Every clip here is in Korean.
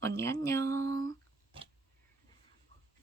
언니 안녕.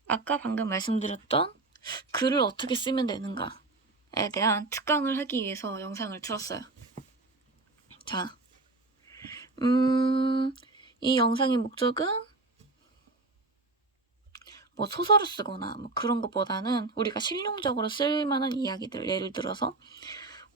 아까 방금 말씀드렸던 글을 어떻게 쓰면 되는가에 대한 특강을 하기 위해서 영상을 틀었어요. 자, 이 영상의 목적은 뭐 소설을 쓰거나 뭐 그런 것보다는 우리가 실용적으로 쓸만한 이야기들, 예를 들어서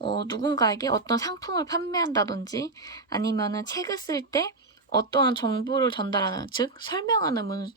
누군가에게 어떤 상품을 판매한다든지 아니면은 책을 쓸 때 어떠한 정보를 전달하는, 즉 설명하는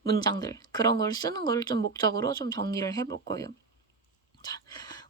문장들, 그런 걸 쓰는 걸 좀 목적으로 좀 정리를 해볼 거예요. 자,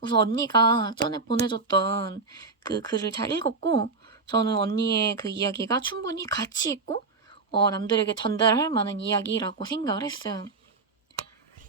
우선 언니가 전에 보내줬던 그 글을 잘 읽었고, 저는 언니의 그 이야기가 충분히 가치 있고 남들에게 전달할 만한 이야기라고 생각을 했어요.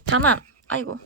다만 아이고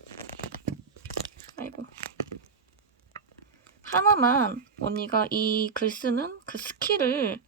하나만, 언니가 이 글 쓰는 그 스킬을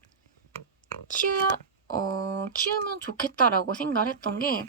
키우면 좋겠다라고 생각을 했던 게,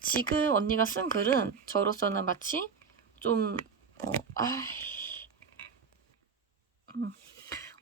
지금 언니가 쓴 글은 저로서는 마치 좀,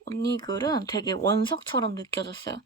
언니 글은 되게 원석처럼 느껴졌어요.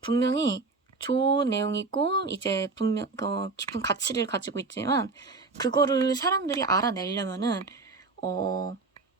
분명히 좋은 내용이 있고, 이제 분명, 깊은 가치를 가지고 있지만, 그거를 사람들이 알아내려면은,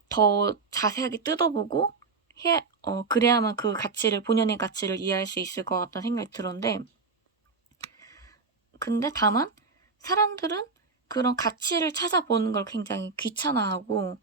더 자세하게 뜯어보고, 그래야만 그 가치를, 본연의 가치를 이해할 수 있을 것 같다는 생각이 들었는데, 근데 다만 사람들은 그런 가치를 찾아보는 걸 굉장히 귀찮아하고,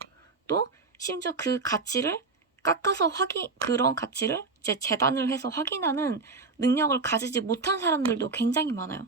또 심지어 그 가치를 깎아서 그런 가치를 이제 재단을 해서 확인하는 능력을 가지지 못한 사람들도 굉장히 많아요.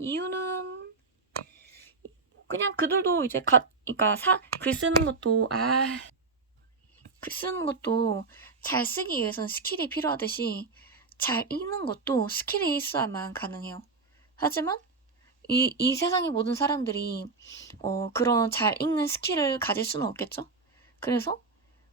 이유는 그냥 그들도 이제 그러니까 글 쓰는 것도 잘 쓰기 위해서는 스킬이 필요하듯이 잘 읽는 것도 스킬이 있어야만 가능해요. 하지만 이 세상의 모든 사람들이 그런 잘 읽는 스킬을 가질 수는 없겠죠. 그래서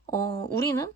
우리는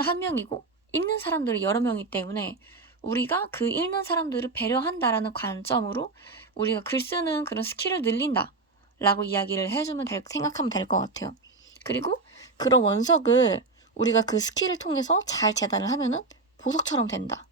한 명이고 읽는 사람들이 여러 명이기 때문에 우리가 그 읽는 사람들을 배려한다라는 관점으로 우리가 글 쓰는 그런 스킬을 늘린다 라고 이야기를 생각하면 될 것 같아요. 그리고 그런 원석을 우리가 그 스킬을 통해서 잘 재단을 하면은 보석처럼 된다.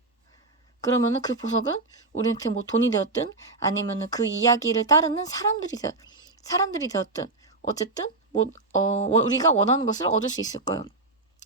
그러면은 그 보석은 우리한테 뭐 돈이 되었든 아니면은 그 이야기를 따르는 사람들이 되었든 어쨌든 우리가 원하는 것을 얻을 수 있을 거예요.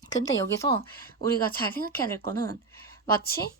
근데 여기서 우리가 잘 생각해야 될 거는, 마치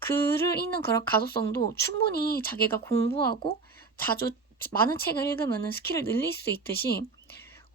글을 읽는 그런 가독성도 충분히 자기가 공부하고 자주 많은 책을 읽으면 스킬을 늘릴 수 있듯이,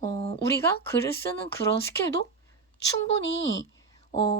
우리가 글을 쓰는 그런 스킬도 충분히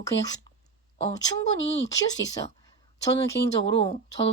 그냥 충분히 키울 수 있어요. 저도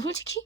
솔직히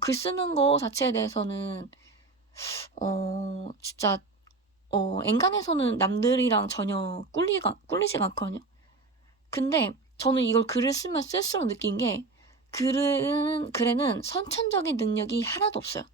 글 쓰는 거 자체에 대해서는 진짜 엔간해서는 남들이랑 전혀 꿀리지가 않거든요. 근데 저는 이걸 글을 쓰면 쓸수록 느낀 게, 글에는 선천적인 능력이 하나도 없어요.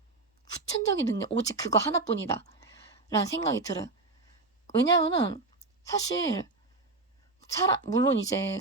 후천적인 능력, 오직 그거 하나뿐이다 라는 생각이 들어요. 왜냐면은 사실 물론 이제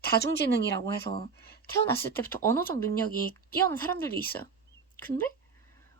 다중지능이라고 해서 태어났을 때부터 언어적 능력이 뛰어난 사람들도 있어요. 근데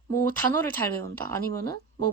뭐 단어를 잘 외운다, 아니면은 뭐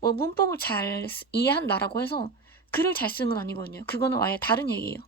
문법을 잘 이해한다라고 해서 글을 잘 쓰는 건 아니거든요. 그거는 아예 다른 얘기예요.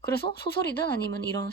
그래서 소설이든 아니면 이런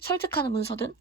설득하는 문서든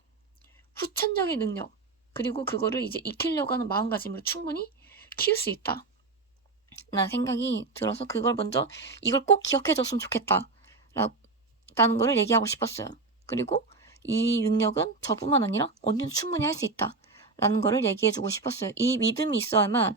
후천적인 능력, 그리고 그거를 이제 익히려고 하는 마음가짐으로 충분히 키울 수 있다 라는 생각이 들어서, 이걸 꼭 기억해줬으면 좋겠다 라는 거를 얘기하고 싶었어요. 그리고 이 능력은 저뿐만 아니라 언니도 충분히 할 수 있다 라는 거를 얘기해주고 싶었어요. 이 믿음이 있어야만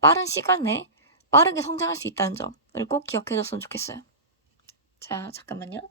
빠른 시간 내에 빠르게 성장할 수 있다는 점을 꼭 기억해줬으면 좋겠어요. 자, 잠깐만요.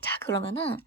자, 그러면은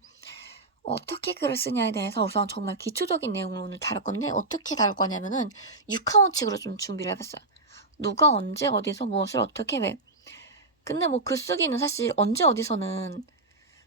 어떻게 글을 쓰냐에 대해서 우선 정말 기초적인 내용을 오늘 다룰 건데, 어떻게 다룰 거냐면은 6화 원칙으로 좀 준비를 해봤어요. 누가 언제 어디서 무엇을 어떻게 왜. 근데 뭐 글쓰기는 사실 언제 어디서는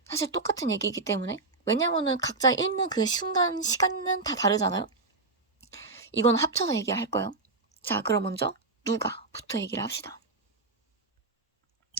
사실 똑같은 얘기이기 때문에, 왜냐면은 각자 읽는 그 시간은 다 다르잖아요. 이건 합쳐서 얘기할 거예요. 자, 그럼 먼저 누가부터 얘기를 합시다.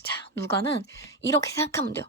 자, 누가는 이렇게 생각하면 돼요.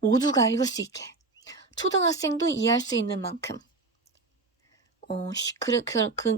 모두가 읽을 수 있게, 초등학생도 이해할 수 있는 만큼.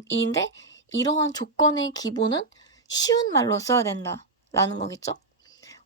이인데 이러한 조건의 기본은 쉬운 말로 써야 된다라는 거겠죠?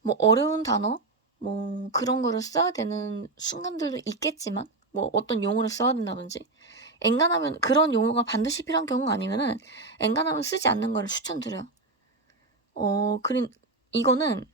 뭐 어려운 단어, 뭐 그런 거를 써야 되는 순간들도 있겠지만, 뭐 어떤 용어를 써야 된다든지, 엔간하면 그런 용어가 반드시 필요한 경우가 아니면은 엔간하면 쓰지 않는 거를 추천드려요. 이거는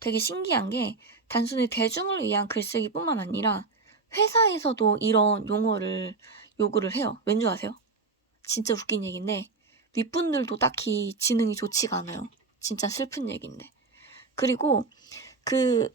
되게 신기한 게 단순히 대중을 위한 글쓰기뿐만 아니라 회사에서도 이런 용어를 요구를 해요. 왠지 아세요? 진짜 웃긴 얘기인데 윗분들도 딱히 지능이 좋지가 않아요. 진짜 슬픈 얘기인데. 그리고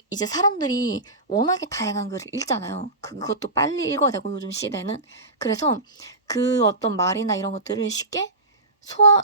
이제 사람들이 워낙에 다양한 글을 읽잖아요. 그것도 빨리 읽어야 되고 요즘 시대는. 그래서 그 어떤 말이나 이런 것들을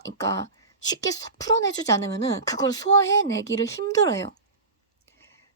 그러니까 쉽게 풀어내주지 않으면은 그걸 소화해내기를 힘들어해요.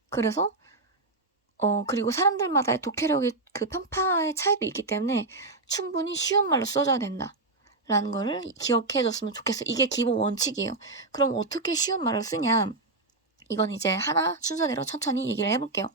그래서 그리고 사람들마다의 독해력의 그 편파의 차이도 있기 때문에 충분히 쉬운 말로 써줘야 된다라는 거를 기억해줬으면 좋겠어. 이게 기본 원칙이에요. 그럼 어떻게 쉬운 말을 쓰냐? 이건 이제 하나 순서대로 천천히 얘기를 해볼게요.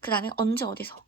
그 다음에 언제 어디서.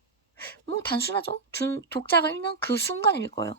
뭐 단순하죠. 독자가 읽는 그 순간일 거예요.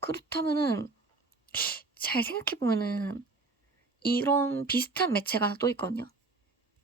그렇다면은 잘 생각해보면은 이런 비슷한 매체가 하나 또 있거든요.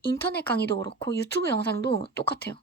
인터넷 강의도 그렇고 유튜브 영상도 똑같아요.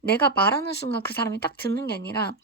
내가 말하는 순간 그 사람이 딱 듣는 게 아니라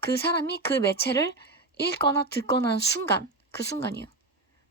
그 사람이 그 매체를 읽거나 듣거나 하는 순간, 그 순간이에요.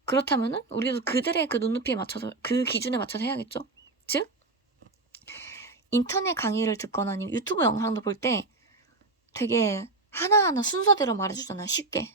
그렇다면은 우리도 그들의 그 눈높이에 맞춰서, 그 기준에 맞춰서 해야겠죠. 즉 인터넷 강의를 듣거나 아니면 유튜브 영상도 볼 때 되게 하나하나 순서대로 말해주잖아요. 쉽게.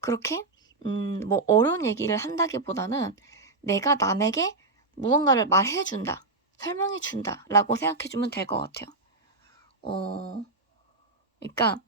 그렇게 뭐 어려운 얘기를 한다기보다는 내가 남에게 무언가를 말해준다, 설명해준다 라고 생각해주면 될 것 같아요. 그러니까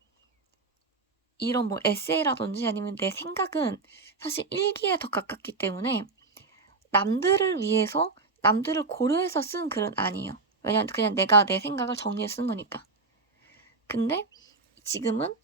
이런 뭐 에세이라든지 아니면 내 생각은 사실 일기에 더 가깝기 때문에 남들을 위해서, 남들을 고려해서 쓴 글은 아니에요. 왜냐면 그냥 내가 내 생각을 정리해 쓴 거니까. 근데 지금은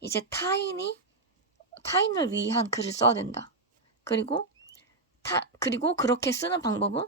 이제 타인을 위한 글을 써야 된다. 그리고 그렇게 쓰는 방법은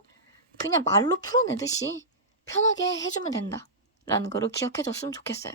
그냥 말로 풀어내듯이 편하게 해주면 된다. 라는 거를 기억해줬으면 좋겠어요.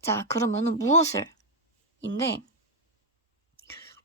자, 그러면은 인데,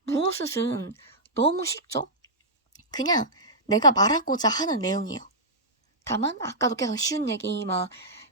무엇을은 너무 쉽죠? 그냥 내가 말하고자 하는 내용이에요. 다만, 아까도 계속 쉬운 얘기,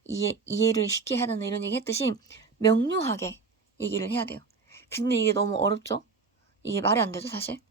이해를 쉽게 해야 된다 이런 얘기 했듯이, 명료하게 얘기를 해야 돼요. 근데 이게 너무 어렵죠? 이게 말이 안 되죠, 사실.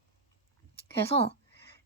그래서,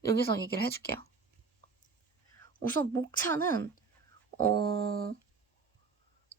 여기서 얘기를 해줄게요. 우선 목차는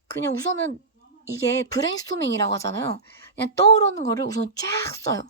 그냥 우선은 이게 브레인스토밍이라고 하잖아요. 그냥 떠오르는 거를 우선 쫙 써요.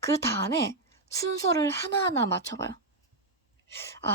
그 다음에 순서를 하나하나 맞춰봐요.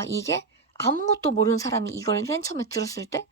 이게 아무것도 모르는 사람이 이걸 맨 처음에 들었을 때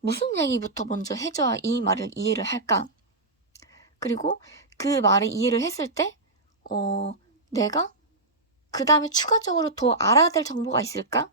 무슨 얘기부터 먼저 해줘야 이 말을 이해를 할까? 그리고 그 말을 이해를 했을 때 내가 그 다음에 추가적으로 더 알아야 될 정보가 있을까?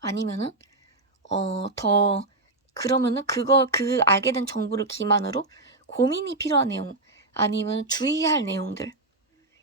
아니면은 그러면은 그 알게 된 정보를 기반으로 고민이 필요한 내용, 아니면 주의할 내용들,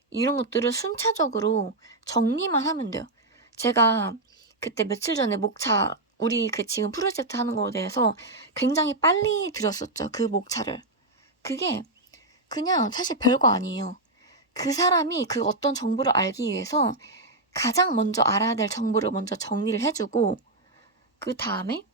이런 것들을 순차적으로 정리만 하면 돼요. 제가 그때 며칠 전에 우리 지금 프로젝트 하는 거에 대해서 굉장히 빨리 드렸었죠. 그 목차를. 그게 그냥 사실 별거 아니에요. 그 사람이 그 어떤 정보를 알기 위해서 가장 먼저 알아야 될 정보를 먼저 정리를 해주고, 그 다음에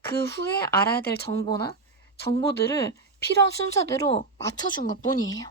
그 후에 알아야 될 정보들을 필요한 순서대로 맞춰준 것 뿐이에요.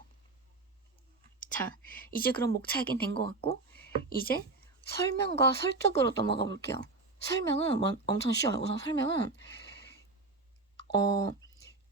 자, 이제 그럼 목차 얘기는 된 것 같고, 이제 설명과 설득으로 넘어가 볼게요. 설명은 엄청 쉬워요. 우선 설명은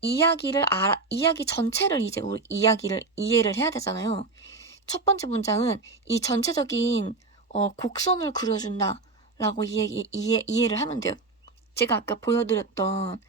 이야기 전체를 이제 우리 이야기를 이해를 해야 되잖아요. 첫 번째 문장은 이 전체적인 곡선을 그려준다라고 이해를 하면 돼요. 제가 아까 보여드렸던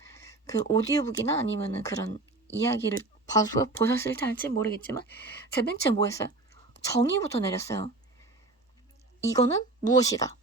그 오디오북이나 아니면은 그런 이야기를 보셨을지 할지 모르겠지만 제 맨 처음에 뭐 했어요? 정의부터 내렸어요. 이거는 무엇이다.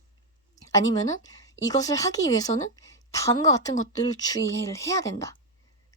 아니면은 이것을 하기 위해서는 다음과 같은 것들을 주의를 해야 된다.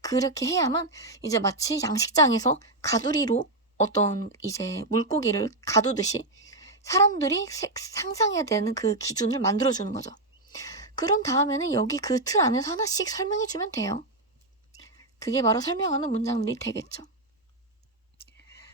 그렇게 해야만 이제 마치 양식장에서 가두리로 어떤 이제 물고기를 가두듯이 사람들이 상상해야 되는 그 기준을 만들어주는 거죠. 그런 다음에는 여기 그 틀 안에서 하나씩 설명해주면 돼요. 그게 바로 설명하는 문장들이 되겠죠.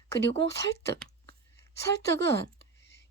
그리고 설득. 설득은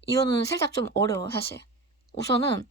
이거는 살짝 좀 어려워 사실. 우선은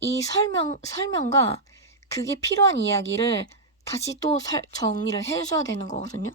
이 설명과 그게 필요한 이야기를 다시 또 정리를 해줘야 되는 거거든요.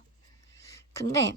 근데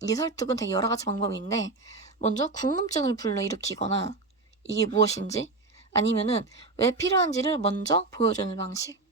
이 설득은 되게 여러 가지 방법이 있는데 먼저 궁금증을 불러일으키거나 이게 무엇인지 아니면은 왜 필요한지를 먼저 보여주는 방식.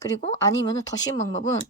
그리고 아니면은 더 쉬운 방법은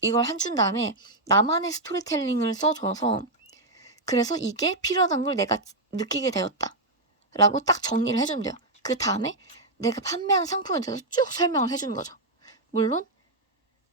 이걸 한 다음에 나만의 스토리텔링을 써줘서 그래서 이게 필요하다는 걸 내가 느끼게 되었다 라고 딱 정리를 해주면 돼요. 그 다음에 내가 판매하는 상품에 대해서 쭉 설명을 해주는 거죠. 물론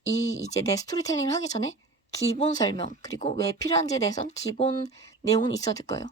이제 내 스토리텔링을 하기 전에 기본 설명 그리고 왜 필요한지에 대해서는 기본 내용은 있어야 될 거예요.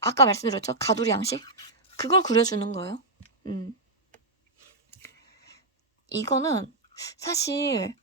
아까 말씀드렸죠? 가두리 양식? 그걸 그려주는 거예요. 이거는 사실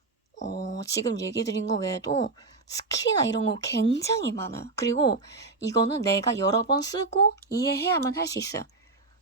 지금 얘기 드린 거 외에도 스킬이나 이런 거 굉장히 많아요. 그리고 이거는 내가 여러 번 쓰고 이해해야만 할 수 있어요.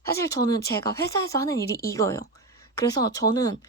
사실 저는 제가 회사에서 하는 일이 이거예요. 그래서 저는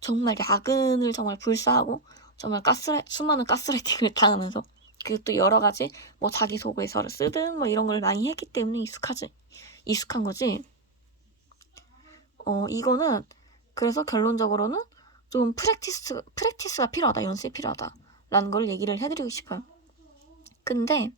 정말 야근을 정말 불사하고 정말 수많은 가스라이팅을 당하면서 그리고 또 여러 가지 뭐 자기소개서를 쓰든 뭐 이런 걸 많이 했기 때문에 익숙한 거지. 이거는 그래서 결론적으로는 좀 프랙티스가 필요하다, 연습이 필요하다 라는 걸 얘기를 해드리고 싶어요. 근데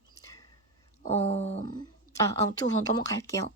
아무튼 우선 넘어갈게요.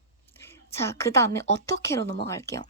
자, 그 다음에 어떻게로 넘어갈게요.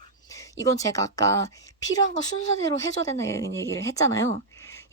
이건 제가 아까 필요한 거 순서대로 해줘야 된다는 얘기를 했잖아요.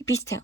비슷해요.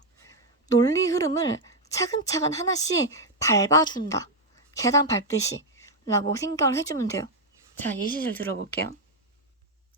논리 흐름을 차근차근 하나씩 밟아준다. 계단 밟듯이 라고 생각을 해주면 돼요. 자, 예시를 들어볼게요.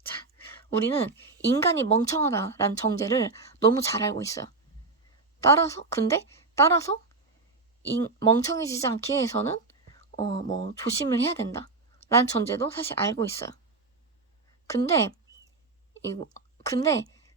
자, 우리는 인간이 멍청하다라는 정제를 너무 잘 알고 있어요. 따라서 멍청해지지 않기 위해서는 뭐 조심을 해야 된다 라는 전제도 사실 알고 있어요. 근데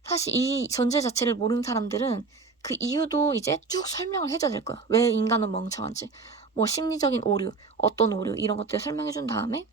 사실 이 전제 자체를 모르는 사람들은 그 이유도 이제 쭉 설명을 해줘야 될 거야. 왜 인간은 멍청한지, 뭐 심리적인 오류, 어떤 오류 이런 것들을 설명해준 다음에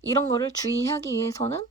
이런 거를 주의하기 위해서는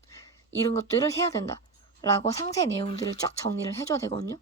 이런 것들을 해야 된다 라고 상세 내용들을 쫙 정리를 해줘야 되거든요.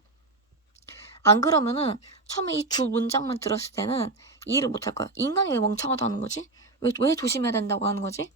안 그러면은 처음에 이 두 문장만 들었을 때는 이해를 못할 거야. 인간이 왜 멍청하다는 거지? 왜 조심해야 된다고 하는 거지?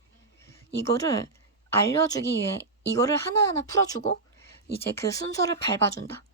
이거를 알려주기 위해 이거를 하나하나 풀어주고 이제 그 순서를 밟아준다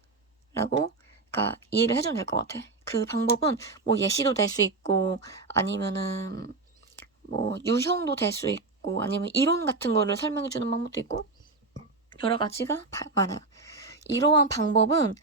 라고 그러니까 이해를 해주면 될 것 같아. 그 방법은 뭐 예시도 될 수 있고 아니면은 뭐 유형도 될 수 있고 아니면 이론 같은 거를 설명해주는 방법도 있고 여러 가지가 많아요. 이러한 방법은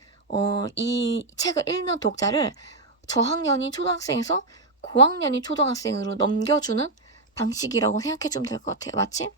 이 책을 읽는 독자를 저학년이 초등학생에서 고학년이 초등학생으로 넘겨주는 방식이라고 생각해주면 될 것 같아요. 마치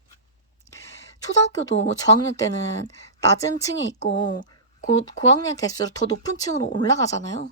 초등학교도 저학년 때는 낮은 층에 있고 고학년 될수록 더 높은 층으로 올라가잖아요.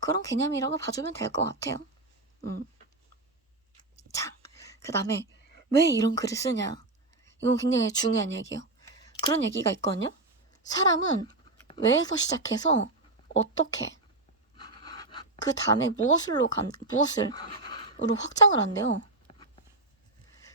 그런 개념이라고 봐주면 될 것 같아요. 자, 그 다음에 왜 이런 글을 쓰냐. 이건 굉장히 중요한 얘기예요. 그런 얘기가 있거든요. 사람은 왜에서 시작해서 어떻게 그 다음에 무엇으로 확장을 한대요.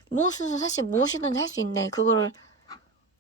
무엇을 사실 무엇이든지 할 수 있는데 그거를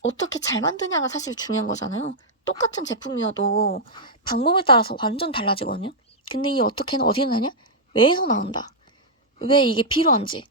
어떻게 잘 만드냐가 사실 중요한 거잖아요. 똑같은 제품이어도 방법에 따라서 완전 달라지거든요. 근데 이 어떻게는 어디에 나냐? 왜에서 나온다. 왜 이게 필요한지,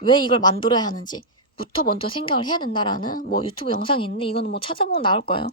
왜 이걸 만들어야 하는지 부터 먼저 생각을 해야 된다라는 뭐 유튜브 영상이 있는데 이거는 뭐 찾아보면 나올 거예요.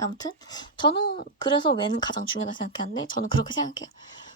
아무튼 저는 그래서 왜는 가장 중요하다 생각하는데 저는 그렇게 생각해요.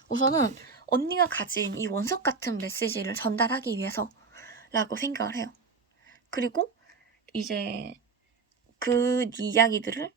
우선은 언니가 가진 이 원석 같은 메시지를 전달하기 위해서라고 생각을 해요. 그리고 이제 그 이야기를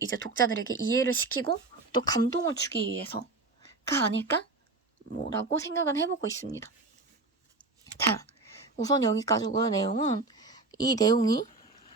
이제 독자들에게 이해를 시키고 또 감동을 주기 위해서가 아닐까? 뭐라고 생각은 해보고 있습니다. 자, 우선 여기까지고요. 이 내용이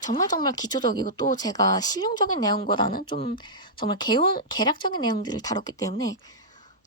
정말 기초적이고 또 제가 실용적인 내용보다는 좀 정말 개략적인 내용들을 다뤘기 때문에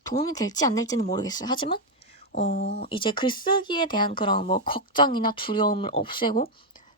도움이 될지 안 될지는 모르겠어요. 하지만 이제 글쓰기에 대한 그런 뭐 걱정이나 두려움을 없애고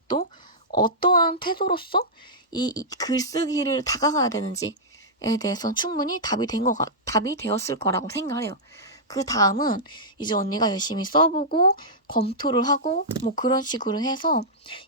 또 어떠한 태도로서 이 글쓰기를 다가가야 되는지에 대해서는 충분히 답이 되었을 거라고 생각을 해요. 그 다음은 이제 언니가 열심히 써보고 검토를 하고 뭐 그런 식으로 해서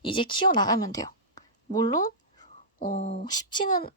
이제 키워나가면 돼요. 물론 쉽지는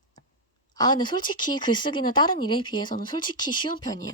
근데 솔직히 글쓰기는 다른 일에 비해서는 솔직히 쉬운 편이에요.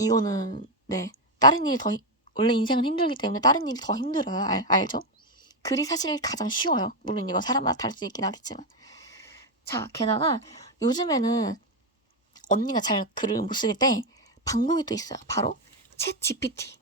이거는 네, 다른 일이 원래 인생은 힘들기 때문에 다른 일이 더 힘들어요. 알죠? 글이 사실 가장 쉬워요. 물론 이건 사람마다 다를 수 있긴 하겠지만. 자, 게다가 요즘에는 언니가 잘 글을 못 쓰길 때 방법이 또 있어요. 바로 챗 GPT.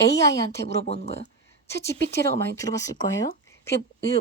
AI한테 물어보는 거예요. 챗 GPT라고 많이 들어봤을 거예요.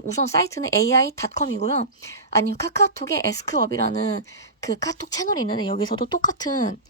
우선 사이트는 ai.com이고요. 아니면 카카오톡에 에스크업이라는 그 카톡 채널이 있는데 여기서도 똑같은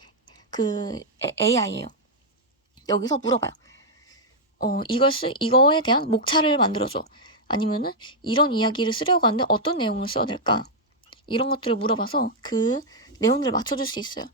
그 AI예요. 여기서 물어봐요. 이거에 대한 목차를 만들어줘. 아니면은 이런 이야기를 쓰려고 하는데 어떤 내용을 써야 될까? 이런 것들을 물어봐서 그 내용들을 맞춰줄 수 있어요.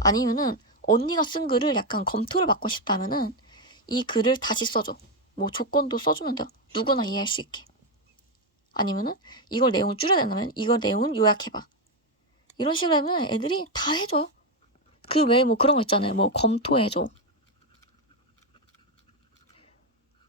아니면은 언니가 쓴 글을 약간 검토를 받고 싶다면은 이 글을 다시 써줘. 뭐 조건도 써주면 돼요. 누구나 이해할 수 있게. 아니면은 이걸 내용을 줄여야 된다면 이거 내용을 요약해봐. 이런 식으로 하면 애들이 다 해줘요. 그 외에 뭐 그런 거 있잖아요. 뭐 검토해줘.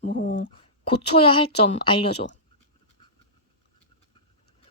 뭐 고쳐야 할 점 알려줘.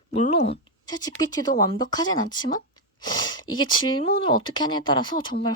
물론 챗 GPT도 완벽하진 않지만 이게 질문을 어떻게 하냐에 따라서 정말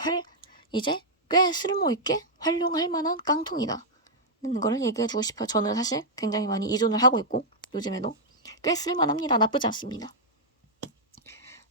이제 꽤 쓸모있게 활용할 만한 깡통이다 는 거를 얘기해주고 싶어요. 저는 사실 굉장히 많이 이존을 하고 있고 요즘에도 꽤 쓸만합니다. 나쁘지 않습니다.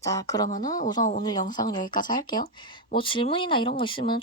자, 그러면은 우선 오늘 영상은 여기까지 할게요. 뭐 질문이나 이런 거 있으면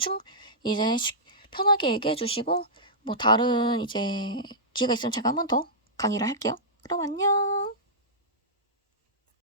이제 편하게 얘기해 주시고 뭐 다른 이제 기회가 있으면 제가 한 번 더 강의를 할게요. 그럼 안녕.